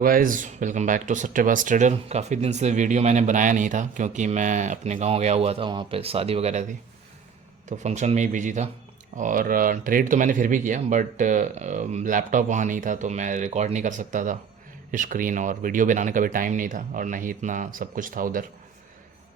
Guys, welcome back to सट्टेबाज trader. काफ़ी दिन से वीडियो मैंने बनाया नहीं था क्योंकि मैं अपने गांव गया हुआ था। वहाँ पे शादी वगैरह थी तो फंक्शन में ही बिजी था। और ट्रेड तो मैंने फिर भी किया, बट लैपटॉप वहाँ नहीं था तो मैं रिकॉर्ड नहीं कर सकता था स्क्रीन, और वीडियो बनाने का भी टाइम नहीं था और नहीं इतना सब कुछ था उधर।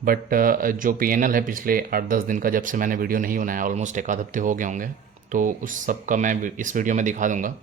बट जो पीएनएल है पिछले 8-10 दिन का, जब से मैंने वीडियो नहीं बनाया, ऑलमोस्ट एक आध हफ्ते हो गए होंगे, तो उस सब का मैं इस वीडियो में दिखा दूंगा।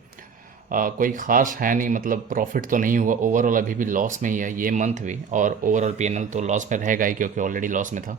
कोई ख़ास है नहीं, मतलब प्रॉफिट तो नहीं हुआ, ओवरऑल अभी भी लॉस में ही है ये मंथ भी, और ओवरऑल पीएनएल तो लॉस में रहेगा ही क्योंकि ऑलरेडी लॉस में था।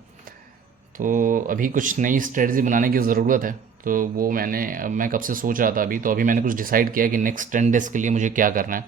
तो अभी कुछ नई स्ट्रेटजी बनाने की ज़रूरत है। तो वो मैं कब से सोच रहा था। अभी मैंने कुछ डिसाइड किया कि नेक्स्ट 10 डेज़ के लिए मुझे क्या करना है।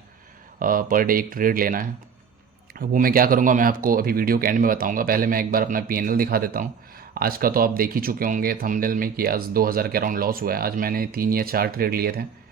पर डे एक ट्रेड लेना है। वो मैं क्या करूँगा मैं आपको अभी वीडियो के एंड में बताऊँगा। पहले मैं एक बार अपना पीएनएल दिखा देता हूँ। आज का तो आप देख ही चुके होंगे थंबनेल में कि आज 2000 के अराउंड लॉस हुआ है। आज मैंने 3 या 4 ट्रेड लिए थे।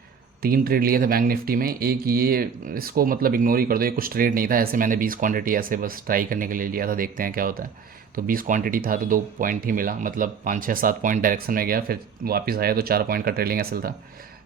3 ट्रेड लिए थे बैंक निफ्टी में। एक ये, इसको मतलब इग्नोर ही कर दो, ये कुछ ट्रेड नहीं था। ऐसे मैंने 20 क्वांटिटी ऐसे बस ट्राई करने के लिए लिया था, देखते हैं क्या होता है। तो 20 क्वांटिटी था तो 2 पॉइंट ही मिला, मतलब 5-6-7 पॉइंट डायरेक्शन में गया, फिर वापस आया तो 4 पॉइंट का ट्रेलिंग एसएल था,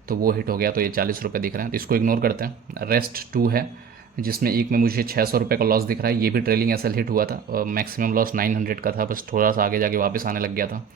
तो वो हिट हो गया। तो ये 40 रुपये दिख रहे हैं, तो इसको इग्नोर करते हैं। रेस्ट 2 है जिसमें एक में मुझे 600 रुपये का लॉस दिख रहा है। ये भी ट्रेलिंग एसएल हिट हुआ था। मैक्सिमम लॉस 900 का था, बस थोड़ा सा आगे जाके वापस आने लग गया था,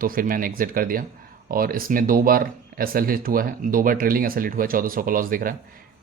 तो फिर मैंने एग्जिट कर दिया। और इसमें 2 बार एसएल हिट हुआ है, 2 बार ट्रेलिंग एसएल हिट हुआ है। 1400 का लॉस दिख रहा है।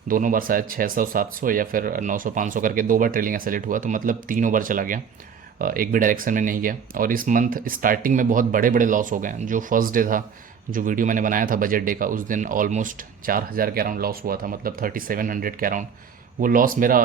दोनों बार शायद 600-700 या फिर 900-500 करके 2 बार ट्रेलिंग एसएल हिट हुआ, तो मतलब तीनों बार चला गया। एक भी डायरेक्शन में नहीं गया। और इस मंथ स्टार्टिंग में बहुत बड़े बड़े लॉस हो गए हैं। जो फर्स्ट डे था, जो वीडियो मैंने बनाया था बजट डे का, उस दिन ऑलमोस्ट 4000 के अराउंड लॉस हुआ था, मतलब 3700 के अराउंड। वो लॉस मेरा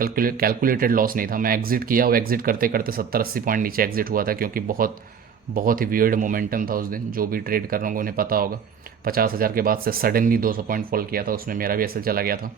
कैलकुलेटेड लॉस नहीं था। मैं एग्जिट किया, वो एग्जिट करते करते 70-80 पॉइंट नीचे एग्जिट हुआ था, क्योंकि बहुत बहुत ही वियर्ड मोमेंटम था उस दिन। जो भी ट्रेड कर रहे होंगे उन्हें पता होगा। 50,000 के बाद से सडनली 200 पॉइंट फॉल किया था, उसमें मेरा भी एसएल चला गया था।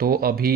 तो अभी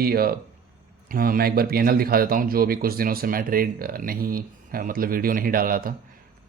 मैं एक बार पीएनएल दिखा देता हूँ। जो अभी कुछ दिनों से मैं ट्रेड नहीं मतलब वीडियो नहीं डाल रहा था,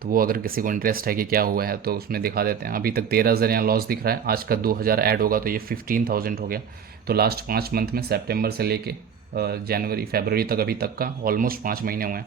तो वो अगर किसी को इंटरेस्ट है कि क्या हुआ है तो उसमें दिखा देते हैं। अभी तक 13,000 यहाँ लॉस दिख रहा है। आज का 2,000 ऐड होगा तो ये 15,000 हो गया। तो लास्ट 5 मंथ में सितंबर से लेके जनवरी फरवरी तक, अभी तक का ऑलमोस्ट 5 महीने हुए हैं,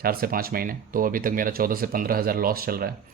4 से 5 महीने। तो अभी तक मेरा 14 से 15,000 लॉस चल रहा है।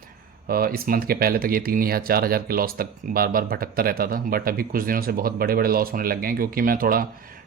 इस मंथ के पहले तक ये 3 या 4 हज़ार के लॉस तक बार बार भटकता रहता था, बट अभी कुछ दिनों से बहुत बड़े बड़े लॉस होने लग गए हैं, क्योंकि मैं थोड़ा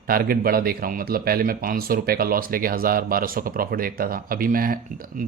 टारगेट बड़ा देख रहा हूँ। मतलब पहले मैं 500 रुपये का लॉस लेके 1000-1200 का प्रॉफिट देखता था, अभी मैं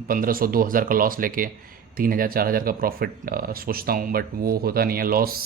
1500-2000 का लॉस लेके 3000-4000 का प्रॉफिट सोचता हूँ। बट वो होता नहीं है, लॉस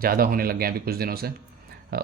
ज़्यादा होने लग गए हैं अभी कुछ दिनों से।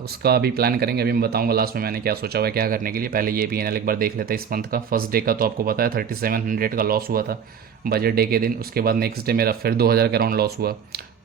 उसका अभी प्लान करेंगे। अभी मैं बताऊंगा लास्ट में मैंने क्या सोचा हुआ है क्या करने के लिए। पहले ये पीएनएल एक बार देख लेते हैं इस मंथ का। फर्स्ट डे का तो आपको पता है 3700 का लॉस हुआ था बजट डे के दिन। उसके बाद नेक्स्ट डे मेरा फिर 2000 के अराउंड लॉस हुआ।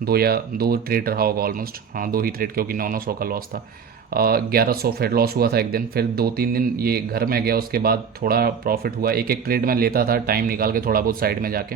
2 ट्रेड रहा होगा ऑलमोस्ट, हाँ 2 ही ट्रेड, क्योंकि 900 का लॉस था। 1100 फिर लॉस हुआ था एक दिन। फिर 2-3 दिन ये घर में गया, उसके बाद थोड़ा प्रॉफिट हुआ। एक एक ट्रेड में लेता था टाइम निकाल के, थोड़ा बहुत साइड में जाके।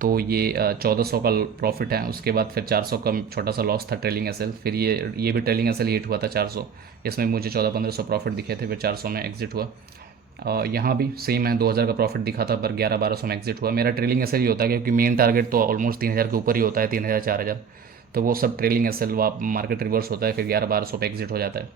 तो ये 1400 का प्रॉफिट है। उसके बाद फिर 400 का छोटा सा लॉस था ट्रेलिंग एसएल। फिर ये भी ट्रेलिंग एसएल हिट हुआ था 400। इसमें मुझे 1400-1500 प्रॉफिट दिखे थे, फिर 400 में एग्जिट हुआ। यहाँ भी सेम है, 2000 का प्रॉफिट दिखा था पर 1100-1200 में एग्जिट हुआ। मेरा ट्रेलिंग एसएल ही होता है, क्योंकि मेन टारगेट तो ऑलमोस्ट 3000 के ऊपर ही होता है, 3000-4000। तो वो सब ट्रेलिंग एसएल मार्केट रिवर्स होता है, फिर 1100-1200 पे एग्जिट हो जाता है।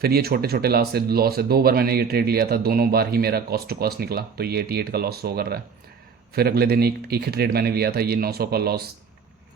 फिर ये छोटे छोटे लॉस है 2 बार मैंने ये ट्रेड लिया था, दोनों बार ही मेरा कॉस्ट टू कॉस्ट निकला, तो ये 88 का लॉस शो कर रहा है। फिर अगले दिन एक ही ट्रेड मैंने लिया था, ये 900 का लॉस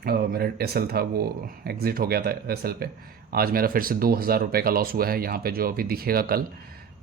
मेरा एसएल था, वो एग्जिट हो गया था एसएल पे। आज मेरा फिर से 2000 रुपये का लॉस हुआ है यहाँ पे, जो अभी दिखेगा कल।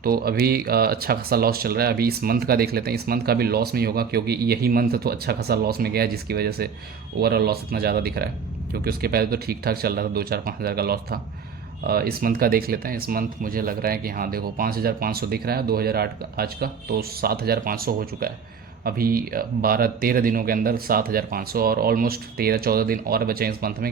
तो अभी अच्छा खासा लॉस चल रहा है। अभी इस मंथ का देख लेते हैं। इस मंथ का भी लॉस में ही होगा, क्योंकि यही मंथ तो अच्छा खासा लॉस में गया है, जिसकी वजह से ओवरऑल लॉस इतना ज़्यादा दिख रहा है। क्योंकि उसके पहले तो ठीक ठाक चल रहा था, 2-4-5 हज़ार का लॉस था। इस मंथ का देख लेते हैं। इस मंथ मुझे लग रहा है कि हाँ देखो 5500 दिख रहा है 2008 का आज का, तो 7500 हो चुका है अभी। 12-13 दिनों के अंदर 7500, और ऑलमोस्ट 13-14 दिन और बचे हैं इस मंथ में,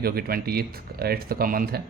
क्योंकि 28th का मंथ है।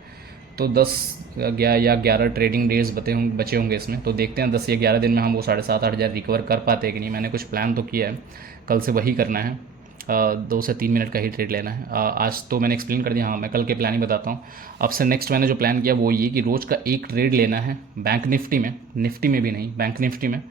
तो 10 या 11 ट्रेडिंग डेज बचे होंगे इसमें। तो देखते हैं 10 या 11 दिन में हम वो 7,500-8,000 रिकवर कर पाते हैं कि नहीं। मैंने कुछ प्लान तो किया है, कल से वही करना है। 2 से 3 मिनट का ही ट्रेड लेना है। आज तो मैंने एक्सप्लेन कर दिया, हाँ मैं कल के प्लान ही बताता हूँ। अब से नेक्स्ट मैंने जो प्लान किया वो ये कि रोज़ का एक ट्रेड लेना है बैंक निफ्टी में, निफ्टी में भी नहीं, बैंक निफ्टी में।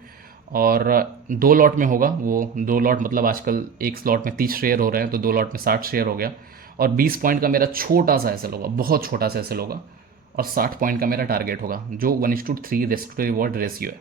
और 2 लॉट में होगा वो। 2 लॉट मतलब आजकल एक स्लॉट में 30 शेयर हो रहे हैं, तो 2 लॉट में 60 शेयर हो गया। और 20 पॉइंट का मेरा छोटा सा एसएल होगा, बहुत छोटा सा एसएल होगा। और 60 पॉइंट का मेरा टारगेट होगा, जो 1:3 रिस्क टू रिवॉर्ड रेशियो है।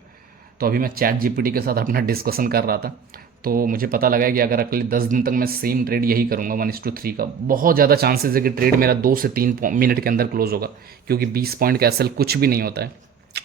तो अभी मैं चैट जीपीटी के साथ अपना डिस्कशन कर रहा था, तो मुझे पता लगा है कि अगर अगले 10 दिन तक मैं सेम ट्रेड यही करूँगा 1:3 का, बहुत ज़्यादा चांसेस है कि ट्रेड मेरा 2 से 3 मिनट के अंदर क्लोज होगा, क्योंकि 20 पॉइंट का एसएल कुछ भी नहीं होता है।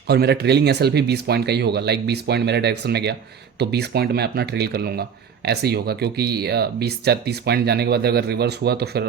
और मेरा ट्रेलिंग एसएल भी 20 पॉइंट का ही होगा, लाइक 20 पॉइंट मेरे डायरेक्शन में गया तो 20 पॉइंट मैं अपना ट्रेल कर लूँगा, ऐसे ही होगा। क्योंकि 20 या 30 पॉइंट जाने के बाद अगर रिवर्स हुआ तो फिर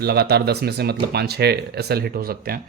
लगातार 10 में से मतलब 5-6 एसएल हिट हो सकते हैं,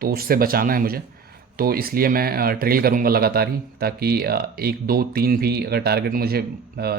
तो उससे बचाना है मुझे। तो इसलिए मैं ट्रेल करूँगा लगातार ही, ताकि 1 2 3 भी अगर टारगेट मुझे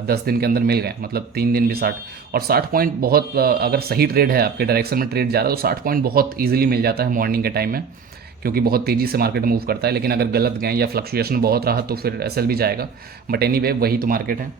10 दिन के अंदर मिल गए, मतलब 3 दिन भी 60, और 60 पॉइंट बहुत अगर सही ट्रेड है आपके डायरेक्शन में ट्रेड जा रहा है तो 60 पॉइंट बहुत ईजिली मिल जाता है मॉर्निंग के टाइम में, क्योंकि बहुत तेज़ी से मार्केट मूव करता है। लेकिन अगर गलत गए या फ्लक्चुएशन बहुत रहा तो फिर एसएल भी जाएगा, बट एनीवे वही तो मार्केट है।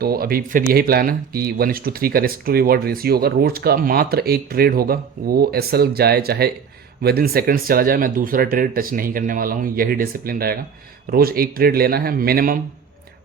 तो अभी फिर यही प्लान है कि 1:3 का रिस्क टू रिवॉर्ड रेशियो होगा, रोज का मात्र एक ट्रेड होगा, वो एसएल जाए चाहे विद इन सेकेंड्स चला जाए, मैं दूसरा ट्रेड टच नहीं करने वाला हूँ, यही डिसिप्लिन रहेगा। रोज़ एक ट्रेड लेना है मिनिमम,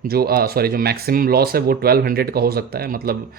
जो मैक्सिमम लॉस है वो 1200 का हो सकता है, मतलब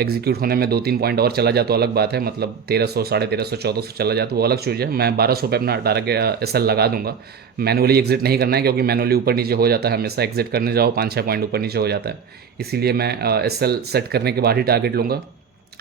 एग्जीक्यूट होने में 2-3 पॉइंट और चला जाए तो अलग बात है, मतलब 1300 1350 1400 चला जाए तो वो अलग चीज़ है। मैं 1200 पे अपना टारगेट एसएल लगा दूंगा। मैनुअली एग्जिट नहीं करना है, क्योंकि मैनुअली ऊपर नीचे हो जाता है हमेशा, एग्जिट करने जाओ 5-6 पॉइंट ऊपर नीचे हो जाता है। इसीलिए मैं एसएल सेट करने के बाद ही टारगेट लूँगा,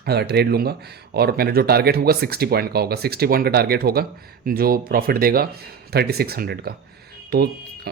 ट्रेड लूँगा। और मेरा जो टारगेट होगा 60 पॉइंट का होगा, 60 पॉइंट का टारगेट होगा, जो प्रॉफिट देगा 3600 का। तो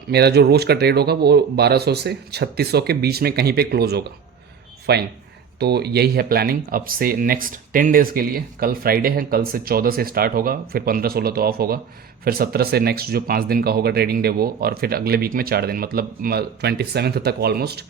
मेरा जो रोज़ का ट्रेड होगा वो 1200 से 3600 के बीच में कहीं पे क्लोज होगा। फाइन। तो यही है प्लानिंग अब से नेक्स्ट 10 डेज़ के लिए। कल फ्राइडे है, कल से 14 से स्टार्ट होगा, फिर 15-16 तो ऑफ होगा, फिर 17 से नेक्स्ट जो 5 दिन का होगा ट्रेडिंग डे वो, और फिर अगले वीक में 4 दिन, मतलब 27 तक ऑलमोस्ट।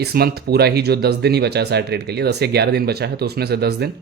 इस मंथ पूरा ही जो 10 दिन ही बचा है शायद ट्रेड के लिए, 10 या 11 दिन बचा है, तो उसमें से 10 दिन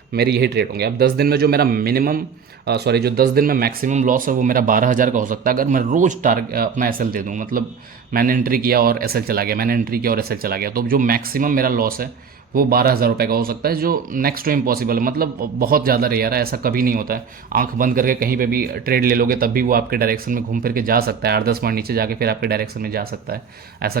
मेरी यही ट्रेड होंगे। अब 10 दिन में जो मेरा मिनिमम जो 10 दिन में मैक्सिमम लॉस है वो मेरा 12,000 का हो सकता है, अगर मैं रोज़ टारगेट अपना एसएल दे दूँ। मतलब मैंने एंट्री किया और एसएल चला गया, मैंने एंट्री किया और एसएल चला गया, तो जो मैक्सिमम मेरा लॉस है वो 12,000 रुपये का हो सकता है, जो नेक्स्ट टू इम्पॉसिबल है, मतलब बहुत ज़्यादा रेयर है, ऐसा कभी नहीं होता है। आंख बंद करके कहीं पे भी ट्रेड ले लोगे तब भी वो आपके डायरेक्शन में घूम फिर के जा सकता है, 8-10 पॉइंट नीचे जाके फिर आपके डायरेक्शन में जा सकता है। ऐसा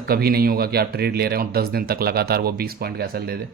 कभी नहीं होगा कि आप ट्रेड ले रहे हैं और 10 दिन तक लगातार वो 20 पॉइंट का एसएल दे दे।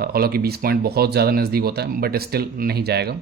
हालांकि 20 पॉइंट बहुत ज़्यादा नज़दीक होता है, बट स्टिल नहीं जाएगा।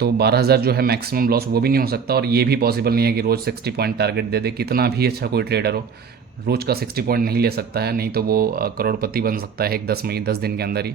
तो 12,000 जो है मैक्सिमम लॉस वो भी नहीं हो सकता, और ये भी पॉसिबल नहीं है कि रोज़ 60 पॉइंट टारगेट दे दे, कितना भी अच्छा कोई ट्रेडर हो रोज़ का 60 पॉइंट नहीं ले सकता है, नहीं तो वो करोड़पति बन सकता है एक 10 दिन के अंदर ही।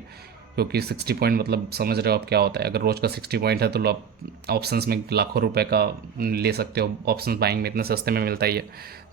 क्योंकि 60 पॉइंट मतलब समझ रहे हो आप क्या होता है, अगर रोज़ का 60 पॉइंट है तो आप ऑप्शंस में लाखों रुपए का ले सकते हो, ऑप्शंस बाइंग में इतने सस्ते में मिलता ही है।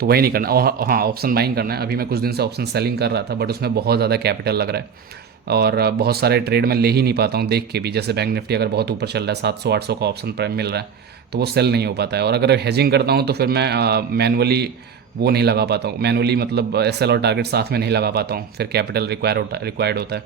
तो वही नहीं करना, और हाँ ऑप्शन बाइंग करना है। अभी मैं कुछ दिन से ऑप्शन सेलिंग कर रहा था, बट उसमें बहुत ज़्यादा कैपिटल लग रहा है, और बहुत सारे ट्रेड में ले ही नहीं पाता हूँ देख के भी। जैसे बैंक निफ्टी अगर बहुत ऊपर चल रहा है, 700-800 का ऑप्शन प्राइम मिल रहा है, तो वो सेल नहीं हो पाता है। और अगर हेजिंग करता हूँ तो फिर मैं मैनुअली वो नहीं लगा पाता हूँ, मैनुअली मतलब एसएल और टारगेट साथ में नहीं लगा पाता हूँ, फिर कैपिटल रिक्वायर्ड होता है,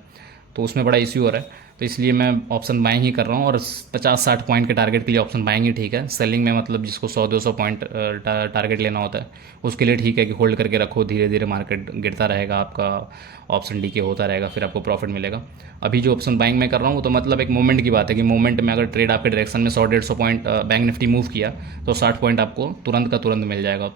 तो उसमें बड़ा इश्यू हो रहा है। तो इसलिए मैं ऑप्शन बाइंग ही कर रहा हूँ, और 50-60 पॉइंट के टारगेट के लिए ऑप्शन बाइंग ही ठीक है। सेलिंग में मतलब जिसको 100-200 पॉइंट टारगेट लेना होता है उसके लिए ठीक है कि होल्ड करके रखो, धीरे धीरे मार्केट गिरता रहेगा, आपका ऑप्शन डीके होता रहेगा, फिर आपको प्रॉफिट मिलेगा। अभी जो ऑप्शन बाइंग में कर रहा हूँ तो मतलब एक मोमेंट की बात है कि मोमेंट में अगर ट्रेड आपके डायरेक्शन में 100-150 पॉइंट बैंक निफ्टी मूव किया तो 60 पॉइंट आपको तुरंत का तुरंत मिल जाएगा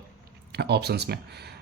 ऑप्शंस में।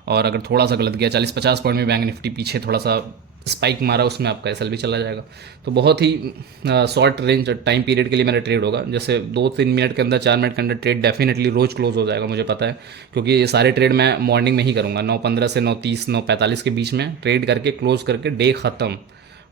और अगर थोड़ा सा गलत गया 40-50 पॉइंट में बैंक निफ्टी पीछे थोड़ा सा स्पाइक मारा, उसमें आपका एसएल भी चला जाएगा। तो बहुत ही शॉर्ट रेंज टाइम पीरियड के लिए मेरा ट्रेड होगा, जैसे 2-3 मिनट के अंदर, 4 मिनट के अंदर ट्रेड डेफिनेटली रोज़ क्लोज हो जाएगा, मुझे पता है। क्योंकि ये सारे ट्रेड मैं मॉर्निंग में ही करूँगा, 9:15 से 9:30 9:45 के बीच में ट्रेड करके क्लोज करके डे ख़त्म।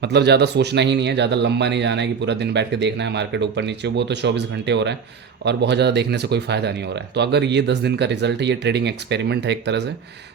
मतलब ज़्यादा सोचना ही नहीं है, ज़्यादा लंबा नहीं जाना है कि पूरा दिन बैठ के देखना है मार्केट ऊपर नीचे, वो तो 24 घंटे हो रहा है और बहुत ज़्यादा देखने से कोई फ़ायदा नहीं हो रहा है। तो अगर ये 10 दिन का रिजल्ट है, ये ट्रेडिंग एक्सपेरिमेंट है एक तरह से,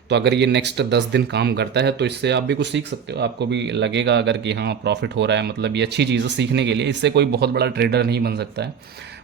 तो अगर ये नेक्स्ट 10 दिन काम करता है तो इससे आप भी कुछ सीख सकते हो, आपको भी लगेगा अगर कि हाँ प्रॉफिट हो रहा है, मतलब ये अच्छी चीज़ है सीखने के लिए। इससे कोई बहुत बड़ा ट्रेडर नहीं बन सकता है,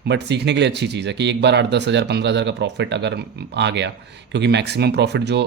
बट सीखने के लिए अच्छी चीज़ है कि एक बार 8-10 हज़ार 15,000 का प्रॉफिट अगर आ गया, क्योंकि मैक्सिमम प्रॉफिट जो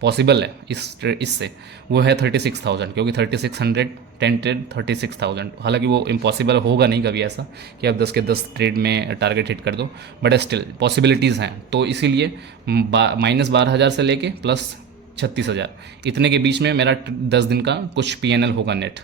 पॉसिबल है इससे वो है 36,000, क्योंकि 3600 टेंटेड 36,000। हालांकि वो इम्पॉसिबल होगा नहीं कभी ऐसा कि आप 10 के 10 ट्रेड में टारगेट हिट कर दो, बट स्टिल पॉसिबिलिटीज़ हैं। तो इसीलिए -12,000 से लेके प्लस 36,000 इतने के बीच में मेरा 10 दिन का कुछ पीएनएल होगा नेट।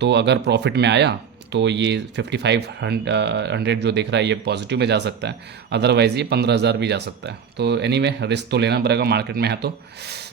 तो अगर प्रॉफिट में आया तो ये 5500 जो दिख रहा है ये पॉजिटिव में जा सकता है, अदरवाइज़ ये 15,000 भी जा सकता है। तो एनीवे रिस्क तो लेना पड़ेगा मार्केट में है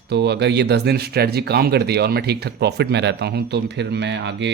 तो अगर ये 10 दिन स्ट्रेटजी काम करती है और मैं ठीक ठाक प्रॉफिट में रहता हूँ तो फिर मैं आगे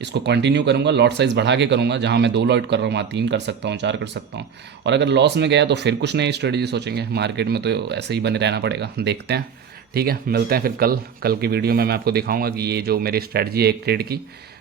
इसको कंटिन्यू करूँगा, लॉट साइज़ बढ़ा के करूँगा। जहाँ मैं 2 लॉट कर रहा हूँ वहाँ 3 कर सकता हूँ, 4 कर सकता हूँ। और अगर लॉस में गया तो फिर कुछ नई स्ट्रेटजी सोचेंगे, मार्केट में तो ऐसे ही बने रहना पड़ेगा, देखते हैं। ठीक है, मिलते हैं फिर कल की वीडियो में मैं आपको दिखाऊंगा कि ये जो मेरी स्ट्रेटजी है एक ट्रेड की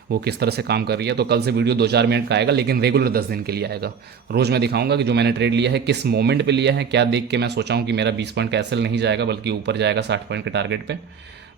वो किस तरह से काम कर रही है। तो कल से वीडियो 2-4 मिनट का आएगा, लेकिन रेगुलर 10 दिन के लिए आएगा। रोज़ मैं दिखाऊंगा कि जो मैंने ट्रेड लिया है किस मोमेंट पे लिया है, क्या देख के मैं सोचा हूँ कि मेरा 20 पॉइंट का एसएल नहीं जाएगा बल्कि ऊपर जाएगा 60 पॉइंट के टारगेट पे।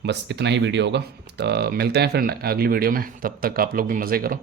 बस इतना ही वीडियो होगा। तो मिलते हैं फिर अगली वीडियो में, तब तक आप लोग भी मज़े करो।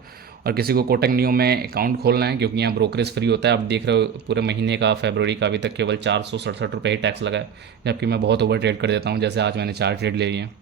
और किसी को कोटक नियो में अकाउंट खोलना है, क्योंकि यहाँ ब्रोकरेज फ्री होता है। आप देख रहे हो पूरे महीने का, फरवरी का अभी तक केवल 467 रुपये ही टैक्स लगा है, जबकि मैं बहुत ओवर ट्रेड कर देता हूँ। जैसे आज मैंने 4 ट्रेड ले लिए हैं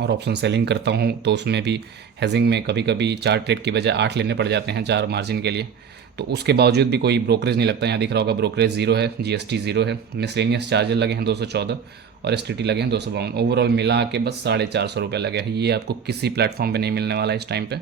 और ऑप्शन सेलिंग करता हूँ, तो उसमें भी हेजिंग में कभी कभी 4 ट्रेड की बजाय 8 लेने पड़ जाते हैं 4 मार्जिन के लिए। तो उसके बावजूद भी कोई ब्रोकरेज नहीं लगता। यहाँ दिख रहा होगा ब्रोकरेज ज़ीरो है, जीएसटी ज़ीरो है, मिसलेनियस चार्जेस लगे हैं 214 और एसटीटी लगे हैं 252। ओवरऑल मिला के बस 450 रुपये लगे हैं। ये आपको किसी प्लेटफॉर्म पे नहीं मिलने वाला इस टाइम पे।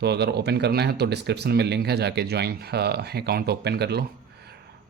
तो अगर ओपन करना है तो डिस्क्रिप्शन में लिंक है, जाके ज्वाइन अकाउंट ओपन कर लो।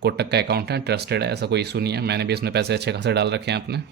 कोटक का अकाउंट है, ट्रस्टेड है, ऐसा कोई इशू नहीं है। मैंने भी इसमें पैसे अच्छे खासे डाल रखे हैं अपने।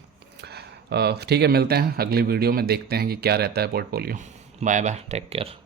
ठीक है, मिलते हैं अगली वीडियो में, देखते हैं कि क्या रहता है portfolio. Bye bye, take care.